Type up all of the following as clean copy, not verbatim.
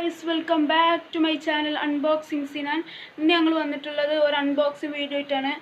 Guys welcome back to my channel unboxing Sinan. ഇന്ന് ഞങ്ങൾ വന്നിട്ടുള്ളത് ഒരു അൺബോക്സിങ് വീഡിയോ ആയിട്ടാണ്.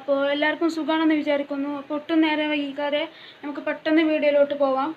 അപ്പോൾ എല്ലാവർക്കും സുഖമാണെന്ന് വിചാരിക്കുന്നു. അപ്പോൾ ഒട്ടും നേരം വൈകാതെ നമുക്ക് പെട്ടെന്ന് വീഡിയോയിലോട്ട് പോവാം.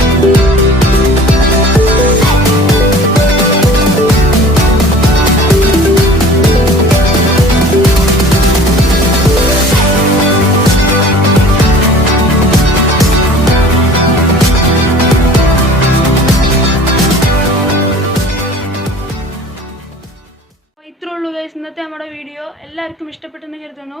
ഇത്രയുള്ളൂ ഗൈസ് ഇന്നത്തെ നമ്മുടെ വീഡിയോ. എല്ലാവർക്കും ഇഷ്ടപ്പെട്ടെന്ന് കരുതുന്നു.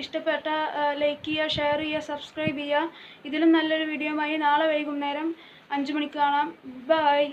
ഇഷ്ടപ്പെട്ട ലൈക്ക് ചെയ്യുക, ഷെയർ ചെയ്യുക, സബ്സ്ക്രൈബ് ചെയ്യുക. ഇതിലും നല്ലൊരു വീഡിയോയുമായി നാളെ വൈകുന്നേരം 5 മണിക്ക് കാണാം. ബൈ.